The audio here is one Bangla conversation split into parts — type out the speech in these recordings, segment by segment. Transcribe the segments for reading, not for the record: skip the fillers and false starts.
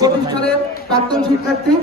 প্রতিষ্ঠানের প্রাক্তন শিক্ষার্থী।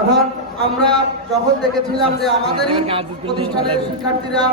এখন আমরা যখন দেখেছিলাম যে আমাদেরই প্রতিষ্ঠানের শিক্ষার্থীরা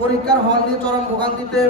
পরীক্ষার হল নিয়ে চরম ভোগান্তিতে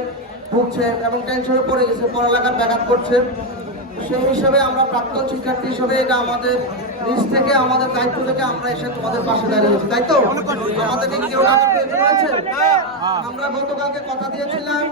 ভুগছে এবং টেনশনে পড়ে গেছে, পড়ালেখার ব্যাঘাত করছে, সেই হিসাবে আমরা প্রাক্তন শিক্ষার্থী হিসেবে এটা আমাদের নিজ থেকে আমাদের দায়িত্ব থেকে আমরা এসে তোমাদের পাশে দাঁড়িয়েছি, তাই তো? আমাদেরকে কেউ নাটক হয়েছে। আমরা গতকালকে কথা দিয়েছিলাম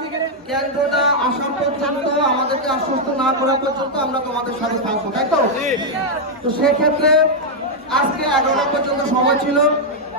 কেন্দ্রটা আসাম পর্যন্ত আমাদেরকে আশ্বস্ত না করা পর্যন্ত আমরা তোমাদের সাথে থাকবো, তাই তো? তো সেক্ষেত্রে আজকে 11টা পর্যন্ত সময় ছিল,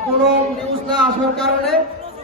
কোনো নিউজ না আসার কারণে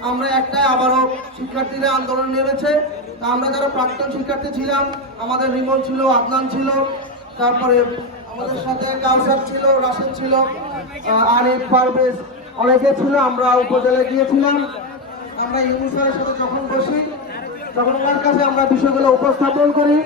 আমরা একটাই আবারও শিক্ষার্থীরা আন্দোলন নেমেছে। আমরা যারা প্রাক্তন শিক্ষার্থী ছিলাম, আমাদের রিমন ছিল, আদনান ছিল, তারপরে আমাদের সাথে কাউসার ছিল, রাশেদ ছিল, আরিফ, পারভেজ, অনেকে ছিল। আমরা উপজেলায় গিয়েছিলাম। আমরা ইউনূস স্যারের সাথে যখন বসি তখন ওনার কাছে আমরা বিষয়গুলো উপস্থাপন করি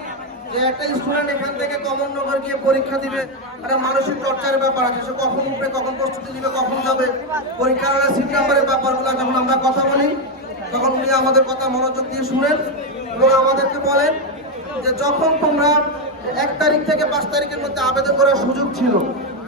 যে একটা স্টুডেন্ট এখান থেকে কমলনগর গিয়ে পরীক্ষা দিবে, একটা মানসিক চর্চার ব্যাপার আছে, সে কখন উঠবে, কখন প্রস্তুতি নিবে, কখন যাবে, পরীক্ষার হলে সিট নাম্বারের ব্যাপারগুলো যখন আমরা কথা বলি তখন উনি আমাদের কথা মনোযোগ দিয়ে শুনেন এবং আমাদেরকে বলেন যে যখন তোমরা 1 তারিখ থেকে 5 তারিখের মধ্যে আবেদন করার সুযোগ ছিল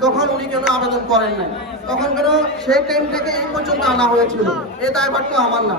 তখন উনি কেন আবেদন করেন নাই, তখন কেন সেই টাইম থেকে এই পর্যন্ত আনা হয়েছিল, এই দায়ভার তো আমার না।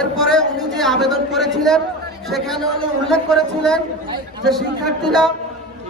এরপরে উনি যে আবেদন করেছিলেন সেখানে উনি উল্লেখ করেছিলেন যে শিক্ষার্থীরা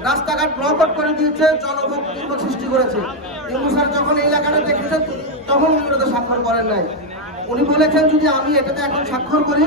রাস্তাঘাট ব্লক করে দিয়েছে, জনভোগ সৃষ্টি করেছে। ইউনূস স্যার যখন এই এলাকাটা দেখেছেন তখন উনি ওটাতে স্বাক্ষর করেন নাই। উনি বলেছেন যদি আমি এটাতে এখন স্বাক্ষর করি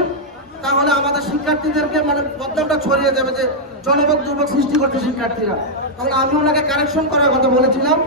তাহলে আমাদের শিক্ষার্থীদেরকে মানে বদনামটা ছড়িয়ে যাবে যে জনভোগ দুর্ভোগ সৃষ্টি করছে শিক্ষার্থীরা। তখন আমি ওনাকে কারেকশন করার কথা বলেছিলাম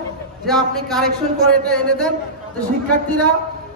যে আপনি কারেকশন করে এটা এনে দেন যে শিক্ষার্থীরা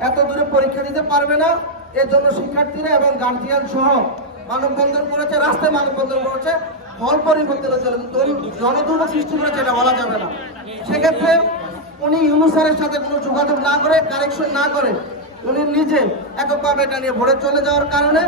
এত দূরে পরীক্ষা দিতে পারবে না, এর জন্য শিক্ষার্থীরা এবং গার্জিয়ান সহ মানববন্ধন করেছে, রাস্তায় মানববন্ধন করেছে, হল পরিবর্তনের জন্য জনদুর্ভোগ সৃষ্টি করেছে, এটা বলা যাবে না। সেক্ষেত্রে উনি ইউনূস স্যারের সাথে কোনো যোগাযোগ না করে, কারেকশন না করে উনি নিজে এককভাবে এটা নিয়ে ভোরে চলে যাওয়ার কারণে,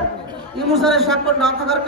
ইউনূস স্যারের স্বাক্ষর না থাকার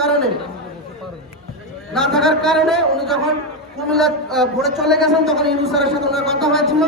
কারণে উনি যখন কুমিল্লা ভোরে চলে গেছেন তখন ইউনূস স্যারের সাথে ওনার কথা হয়েছিল।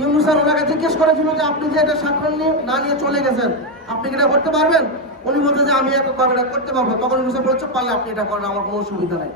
ইউনূস স্যার ওনাকে জিজ্ঞেস করেছিল যে আপনি যে এটা স্বাক্ষর না নিয়ে চলে গেছেন আপনি কি এটা করতে পারবেন? উনি বলতে যে আমি এককভাবে এটা করতে পারবো। তখন ইউনূস স্যার বলছে পারলে আপনি এটা করেন, আমার কোনো অসুবিধা নাই।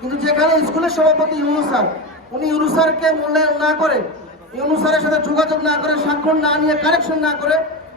কিন্তু যেখানে স্কুলের সভাপতি ইউনূস স্যার, উনি ইউনূস স্যারকে মূল্যায়ন না করে, ইউনূস স্যারের সাথে যোগাযোগ না করে, স্বাক্ষর না নিয়ে, কারেকশন না করে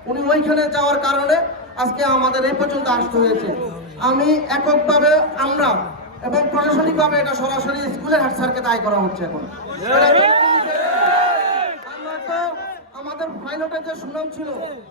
উনি ওইখানে যাওয়ার কারণে আজকে আমাদের এই পর্যন্ত আসতে হয়েছে। আমি এককভাবে আমরা এবং প্রশাসনিকভাবে এটা সরাসরি স্কুলের হেড স্যারকে দায়ী করা হচ্ছে। এখন আমরা তো আমাদের পাইলটের যে সুনাম ছিল,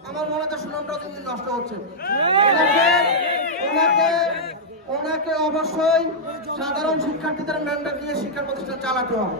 আমার মনে হয় সুনামটাও দিন দিন নষ্ট হচ্ছে। ওনাকে অবশ্যই সাধারণ শিক্ষার্থীদের ম্যান্ডেট দিয়ে শিক্ষা প্রতিষ্ঠান চালাতে হবে।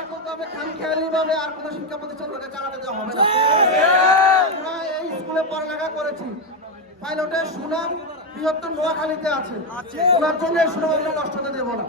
এককভাবে খামখেয়ালিভাবে আর কোনো শিক্ষা প্রতিষ্ঠান চালাতে দেওয়া হবে না। আমরা এই স্কুলে পড়ালেখা করেছি, পাইলটের সুনাম বৃহত্তর নোয়াখালীতে আছে, ওনার জন্য এই সুনাম আমরা নষ্ট হতে দেবো না।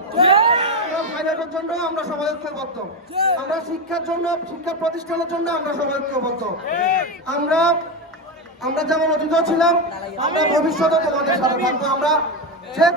পাইলটের জন্য আমরা সবাই ঐক্যবদ্ধ, আমরা শিক্ষার জন্য, শিক্ষা প্রতিষ্ঠানের জন্য আমরা সবাই ঐক্যবদ্ধ। আমরা যেমন অতীত ছিলাম, আমরা ভবিষ্যতে তোমাদের সাথে থাকবো। আমরা যে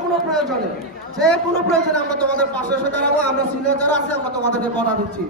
কোনো প্রয়োজনে আমরা তোমাদের পাশে এসে দাঁড়াবো। আমরা সিনিয়র যারা আছে আমরা তোমাদেরকে কথা দিচ্ছি।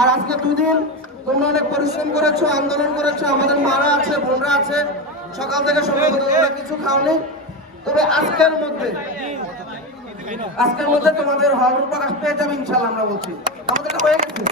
আর আজকে 2 দিন তোমরা অনেক পরিশ্রম করেছো, আন্দোলন করেছো, আমাদের মারা আছে, বোনরা আছে, সকাল থেকে সম্ভবত তোমরা কিছু খাওনি। তবে আজকের মধ্যে তোমাদের হল প্রকাশ পেয়ে যাবে ইনশাল্লাহ। আমরা বলছি আমাদের হয়ে গেছে,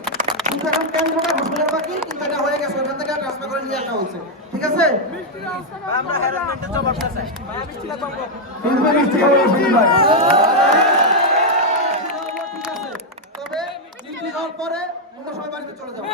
কিন্তু এখন কেন্দ্রটা ঘোষণার বাকি, কিন্তু এটা হয়ে গেছে, ওখান থেকে ট্রান্সফার করে নিয়ে আসা হচ্ছে। ঠিক আছে, তবে পরে অন্য সবাই বাড়িতে চলে যাবো।